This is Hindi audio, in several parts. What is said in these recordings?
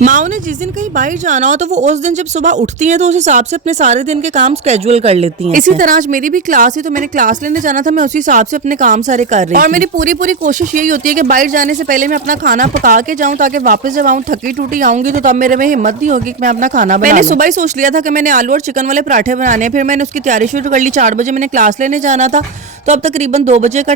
माओ ने जिस दिन कहीं बाहर जाना हो तो वो उस दिन जब सुबह उठती हैं तो उस हिसाब से अपने सारे दिन के काम स्केड्यूल कर लेती हैं। इसी तरह आज मेरी भी क्लास है तो मैंने क्लास लेने जाना था, मैं उसी हिसाब से अपने काम सारे कर रही हूँ। और मेरी पूरी कोशिश यही होती है कि बाहर जाने से पहले मैं अपना खाना पका के जाऊँ ताकि वापस जब आऊँ थकी टूटी आऊंगी तो तब मेरे में हिम्मत नहीं होगी कि मैं अपना खाना बना। मैंने सुबह ही सोच लिया था कि मैंने आलू और चिकन वाले पराठे बनाने हैं, फिर मैंने उसकी तैयारी शुरू कर ली। 4 बजे मैंने क्लास लेने जाना था तो अब तकरीबन 2 बजे का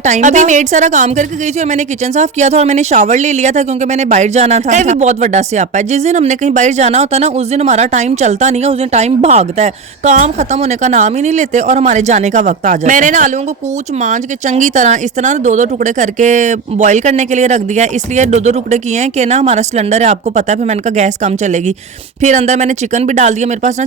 टाइम। अभी मेड सारा काम करके गई थी और मैंने किचन साफ किया था और मैंने शावर ले लिया था क्योंकि मैंने बाहर जाना था। भी बहुत बड़ा स्यापा है, जिस दिन हमने कहीं बाहर जाना होता है ना उस दिन हमारा टाइम चलता नहीं है, उस दिन टाइम भागता है, काम खत्म होने का नाम ही नहीं लेते और हमारे जाने का वक्त आ जाता है। मैंने ना आलूओं को कूच मांझ के चंगी तरह इस तरह 2-2 टुकड़े करके बॉईल करने के लिए रख दिया, इसलिए 2-2 टुकड़े किए हैं कि ना हमारा सिलेंडर है आपको पता है, फिर मैंने कहा गैस कम चलेगी। फिर अंदर मैंने चिकन भी डाल दिया, मेरे पास ना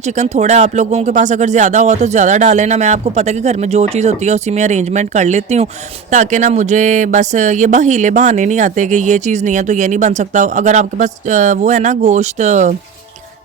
चिकन थोड़ा है, आप लोगों के पास अगर ज्यादा हुआ तो ज्यादा डालें ना, मैं आपको पता है कि घर में जो चीज़ होती है उसी में अरेंजमेंट कर लेती हूँ ताकि ना मुझे बस ये हीले बहाने नहीं आते कि ये चीज़ नहीं है तो ये नहीं बन सकता। अगर आपके पास वो है ना गोश्त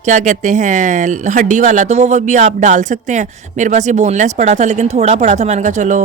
क्या कहते हैं हड्डी वाला तो वो भी आप डाल सकते हैं। मेरे पास ये बोनलेस पड़ा था लेकिन थोड़ा पड़ा था, मैंने कहा चलो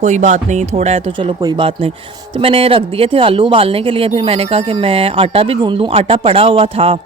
कोई बात नहीं, थोड़ा है तो चलो कोई बात नहीं। तो मैंने रख दिए थे आलू उबालने के लिए। फिर मैंने कहा कि मैं आटा भी गूंद दूँ, आटा पड़ा हुआ था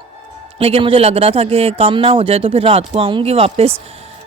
लेकिन मुझे लग रहा था कि कम ना हो जाए तो फिर रात को आऊँगी वापस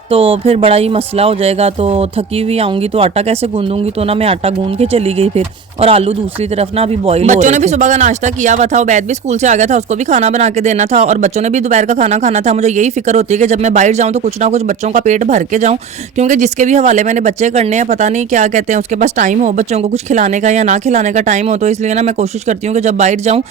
तो फिर बड़ा ही मसला हो जाएगा, तो थकी हुई आऊँगी तो आटा कैसे गूंदूंगी, तो ना मैं आटा गूंद के चली गई फिर। और आलू दूसरी तरफ ना अभी बॉईल हो रहे थे। बच्चों ने भी सुबह का नाश्ता किया हुआ था, उबैद भी स्कूल से आ गया था, उसको भी खाना बना के देना था और बच्चों ने भी दोपहर का खाना खाना था। मुझे यही फिक्र होती है कि जब मैं बाहर जाऊँ तो कुछ ना कुछ बच्चों का पेट भर के जाऊँ, क्योंकि जिसके भी हवाले मैंने बच्चे करने हैं पता नहीं क्या कहते हैं उसके पास टाइम हो बच्चों को कुछ खिलाने का या ना खिलाने का टाइम हो। तो इसलिए ना मैं कोशिश करती हूँ कि जब बाहर जाऊँ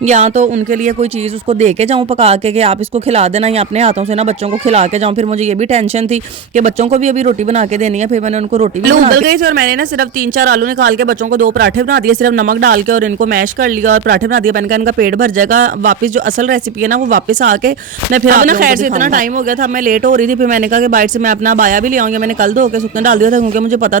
या तो उनके लिए कोई चीज़ उसको दे के जाऊँ पका के कि आप इसको खिला देना, या अपने हाथों से ना बच्चों को खिला के जाऊँ। फिर मुझे ये भी टेंशन थी कि बच्चों को भी अभी रोटी बना के देनी है, फिर मैंने उनको रोटी भी उबल गई थी और मैंने ना सिर्फ 3-4 आलू निकाल के बच्चों को 2 पराठे बना दिए, सिर्फ नमक डाल के और इनको मैश कर लिया और पराठे बना दिए। मैंने कहा इनका पेट भर जाएगा, वापस जो असल रेसिपी है ना वो वापस आके मैं फिर अपना खैर से इतना टाइम हो गया था, मैं लेट हो रही थी, फिर मैंने कहा कि बाहर से मैं अपना बाया भी ले आऊंगी। मैंने कल धो के सूखने डाल दिया था क्योंकि मुझे पता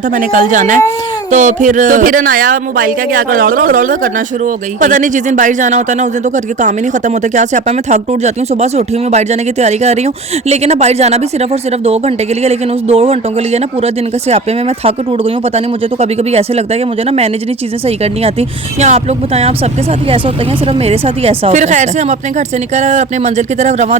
था मैंने कल जाना है। तो फिर नया मोबाइल का क्या कर करना शुरू हो गई। पता नहीं जिस दिन बाहर जाना होता है ना उस दिन तो घर के काम ही नहीं खत्म होते। क्या स्यापा मैं थक टूट जाती हूँ, सुबह से उठी हूँ बाहर जाने की तैयारी कर रही हूँ, लेकिन ना बाहर जाना भी सिर्फ और सिर्फ 2 घंटे के लिए, लेकिन उस 2 घंटों के लिए ना पूरा दिन के स्यापे में मैं थक टूट गई हूँ। पता नहीं मुझे तो कभी कभी ऐसे लगता है कि मुझे ना मैनेज नहीं चीज़ें सही करनी आती, या आप लोग बताएं आप सबके साथ ही ऐसा होता है, सिर्फ मेरे साथ ही ऐसा होता है। फिर खैर से हम अपने घर से निकल और अपने मंजिल की तरफ रवा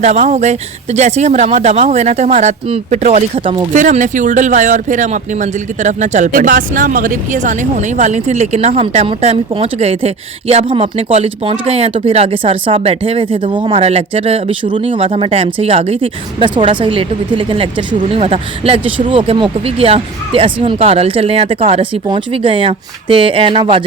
दवा हो गए। तो जैसे ही हम रवा दवा हुए ना तो हमारा पेट्रोल ही खत्म हो गया। फिर हमने फ्यूल डलवाया और फिर हम अपनी मंजिल की तरफ ना चल पड़े। बस ना मगरिब की अज़ानें होने ही वाली थी, लेकिन ना हम टाइम ही पहुंच गए थे। या अब हम अपने कॉलेज पहुंच गए हैं तो फिर आगे सर साहब बैठे हुए थे, तो वो हमारा लेक्चर अभी शुरू नहीं हुआ था। मैं टाइम से ही आ गई थी, बस थोड़ा सा ही लेट हुई थी, लेकिन लेक्चर शुरू नहीं हुआ था। लेक्चर शुरू होकर मुक भी गया तो ਅਸੀਂ ਹੁਣ ਘਰ ਚੱਲੇ ਆ ਤੇ ਘਰ ਅਸੀਂ पहुंच भी गए हैं तो ए ना बज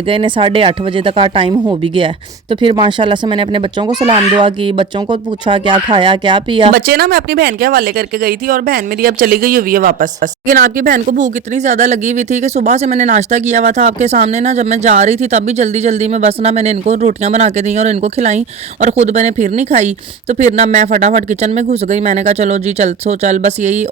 गए ने 8:30 बजे तक का टाइम हो भी गया है। तो फिर माशाल्लाह से मैंने अपने बच्चों को सलाम दुआ की, बच्चों को पूछा क्या खाया क्या पिया। बच्चे ना मैं अपनी बहन के हवाले करके गई थी और बहन मेरी अब चली गई हुई है वापस। लेकिन आपकी बहन को भूख इतनी ज्यादा लगी हुई थी कि सुबह से मैंने नाश्ता किया हुआ था आपके सामने ना, जब मैं जा रही थी तब भी जल्दी जल्दी में बस ना मैंने इनको रोटियां बना के दी और इनको खिलाई और खुद मैंने फिर नहीं खाई। तो फिर ना मैं फटाफट किचन में घुस गई, मैंने कहा चलो जी चल बस यही।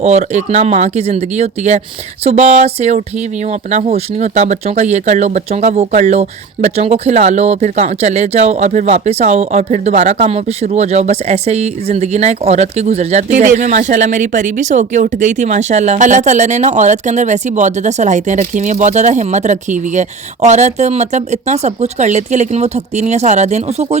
और एक ना माँ की जिंदगी होती है, सुबह से उठी हुई हूँ, अपना होश नहीं होता, बच्चों का ये कर लो बच्चों का वो कर लो, बच्चों को खिला लो, फिर चले जाओ और फिर वापस आओ और फिर दोबारा कामों पे शुरू हो जाओ। बस ऐसे ही जिंदगी ना एक औरत की गुजर जाती है। देर में माशाल्लाह मेरी परी भी सो के उठ गई थी माशाल्लाह। अल्लाह ताला ने ना औरत के अंदर वैसी बहुत ज्यादा सलाहियतें रखी हुई है, बहुत ज्यादा हिम्मत रखी हुई है। औरत मतलब इतना सब कुछ कर लेती है लेकिन वो थकती नहीं है सारा दिन, उसको कोई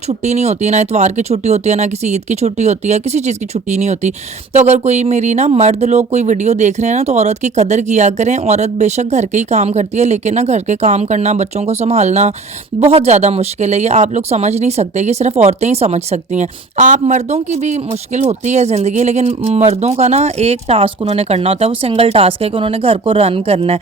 छुट्टी नहीं होती, ना इतवार की छुट्टी होती है, ना किसी ईद की छुट्टी होती है, किसी चीज़ की छुट्टी नहीं होती। तो अगर कोई मेरी ना मर्द लोग कोई वीडियो देख रहे हैं ना तो औरत की कदर किया करें। औरत बेशक घर के ही काम करती है लेकिन ना घर के काम करना, बच्चों को संभालना बहुत ज़्यादा मुश्किल है। ये आप लोग समझ नहीं सकते, ये सिर्फ औरतें ही समझ सकती हैं। आप मर्दों की भी मुश्किल होती है ज़िंदगी, लेकिन मर्दों का ना एक टास्क उन्होंने करना होता है, वो सिंगल टास्क है कि उन्होंने घर को रन करना है,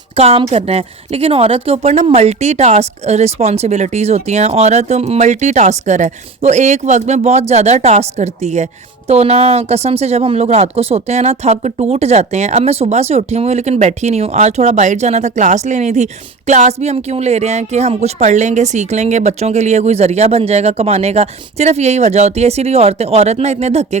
काम करना है। लेकिन औरत के ऊपर ना मल्टी टास्क रिस्पॉन्सिबिलिटीज़ होती हैं। औरत मल्टी टास्कर है, वो एक वक्त में बहुत ज़्यादा टास्क करती है। तो ना कसम से जब हम लोग रात को सोते हैं ना थक टूट जाते हैं। अब मैं सुबह से उठी हूँ लेकिन बैठी नहीं हूँ, आज थोड़ा बाहर जाना था, क्लास लेनी थी। क्लास भी हम क्यों ले रहे हैं कि हम कुछ पढ़ लेंगे सीख लेंगे, बच्चों के लिए कोई जरिया बन जाएगा कमाने का, सिर्फ यही वजह होती है। इसीलिए औरत ना इतने धक्के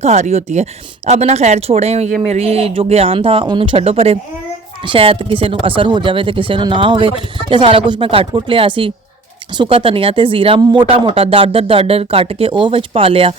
खा रही होती है। अब ना खैर छोड़ें, ये मेरी जो ज्ञान था उन्होंने छड्डो परे, शायद किसी को असर हो जाए तो किसी को ना होवे। तो सारा कुछ मैं कट कुट लिया सी, सुक्का धनिया ते जीरा मोटा मोटा दादर कट के वो विच पा लिया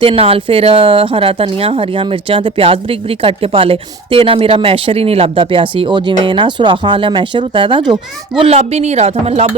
ਤੇ ਨਾਲ ਫਿਰ ਹਰਾ ਧਨੀਆ, ਹਰੀਆਂ ਮਿਰਚਾਂ ਤੇ ਪਿਆਜ਼ ਬਰੀਕ ਬਰੀਕ ਕੱਟ ਕੇ ਪਾ ਲੇ। ਤੇ ਨਾ ਮੇਰਾ ਮੈਸ਼ਰ ਹੀ ਨਹੀਂ ਲੱਭਦਾ ਪਿਆ ਸੀ, ਉਹ ਜਿਵੇਂ ਨਾ ਸੁਰਾਖਾਂ वाला मैशर होता है ना जो, वो लभ ही नहीं रहा था। मैं लब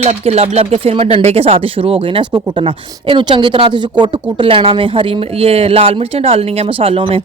लब के फिर मैं डंडे के साथ ही शुरू हो गई ना इसको कुटना। इनू चंगी तरह से कुट लेना में, हरी ये लाल मिर्चें डालनी है मसालों में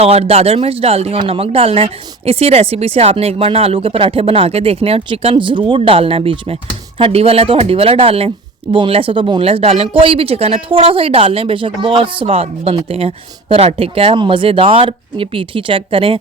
और दादर मिर्च डालनी है और नमक डालना है। इसी रेसिपी से आपने एक बार ना आलू के पराठे बना के देखने हैं और चिकन ज़रूर डालना है बीच में। हड्डी वाला है तो हड्डी वाला डाल लें, बोनलेस है तो बोनलेस डाल लें, कोई भी चिकन है थोड़ा सा ही डाल लें, बेशक बहुत स्वाद बनते हैं पराठे। क्या मज़ेदार, ये पीठी चेक करें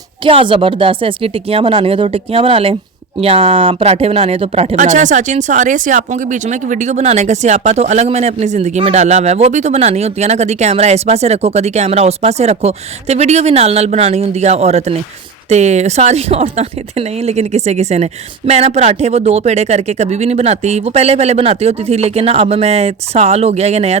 क्या ज़बरदस्त है। इसकी टिक्कियाँ बनानी है तो टिक्कियाँ बना लें या पराठे बनाने हैं तो पराठे बना लें। अच्छा सचिन, सारे स्यापों के बीच में एक वीडियो बनाने का स्यापा तो अलग मैंने अपनी ज़िंदगी में डाला हुआ है, वो भी तो बनानी होती है ना। कभी कैमरा इस पासे रखो, कभी कैमरा उस पासे रखो, तो वीडियो भी नाल नाल बनानी होंदी है औरत ने। तो सारी औरतों ने तो नहीं, लेकिन किसी किसी ने। मैं ना पराठे वो 2 पेड़े करके कभी भी नहीं बनाती, वो पहले बनाती होती थी, लेकिन ना अब मैं साल हो गया ये नया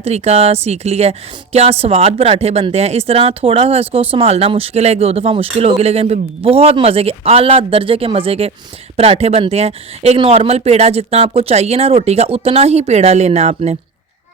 तरीका सीख लिया है। क्या स्वाद पराठे बनते हैं। इस तरह थोड़ा सा इसको संभालना मुश्किल है, 2 दफ़ा मुश्किल होगी, लेकिन फिर बहुत मज़े के आला दर्जे के मज़े के पराठे बनते हैं। एक नॉर्मल पेड़ा जितना आपको चाहिए ना रोटी का, उतना ही पेड़ा लेना है आपने।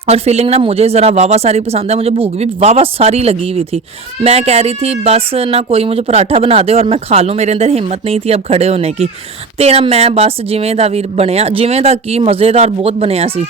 और फीलिंग ना मुझे ज़रा वावा सारी पसंद है, मुझे भूख भी वावा सारी लगी हुई थी। मैं कह रही थी बस ना कोई मुझे पराठा बना दे और मैं खा लूँ, मेरे अंदर हिम्मत नहीं थी अब खड़े होने की। तो ना मैं बस जिवें दा भी बनया, जिवें दा की मज़ेदार बहुत बनया सी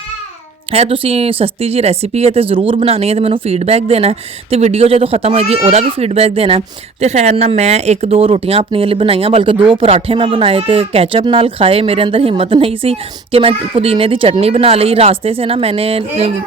है। तुसी सस्ती जी रेसिपी है तो ज़रूर बनानी है, तो मैंने फीडबैक देना है, तो वीडियो जो ख़त्म होएगी ओदा भी फीडबैक देना है। तो खैर ना मैं 1-2 रोटियां अपने लिए बनाइया, बल्कि 2 पराठे मैं बनाए तो कैचअप नाल खाए। मेरे अंदर हिम्मत नहीं सी कि मैं पुदीने की चटनी बना ली। रास्ते से ना मैंने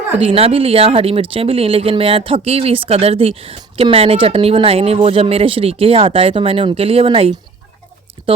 पुदीना भी लिया, हरी मिर्चें भी ली, लेकिन मैं थकी हुई इस कदर थी कि मैंने चटनी बनाई नहीं। वो जब मेरे शरीके हाथ आए तो मैंने उनके लिए बनाई। तो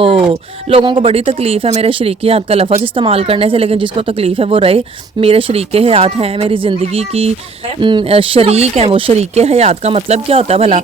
लोगों को बड़ी तकलीफ़ है मेरे शरीके हाथ का लफ्ज़ इस्तेमाल करने से, लेकिन जिसको तकलीफ़ है वो रहे। मेरे शरीके हयात हैं, मेरी ज़िंदगी की शरीक हैं वो। शरीके हयात का मतलब क्या होता है भला?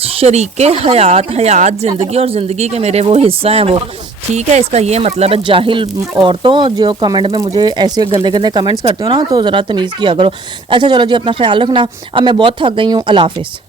शरीके हयात, हयात ज़िंदगी और ज़िंदगी के मेरे वो हिस्सा हैं वो, ठीक है। इसका ये मतलब है। जाहिल औरतों जो कमेंट में मुझे ऐसे गंदे गंदे कमेंट्स करते हो ना, तो ज़रा तमीज़ किया करो। अच्छा चलो जी, अपना ख्याल रखना। अब मैं बहुत थक गई हूँ। अल्लाह हाफ़िज़।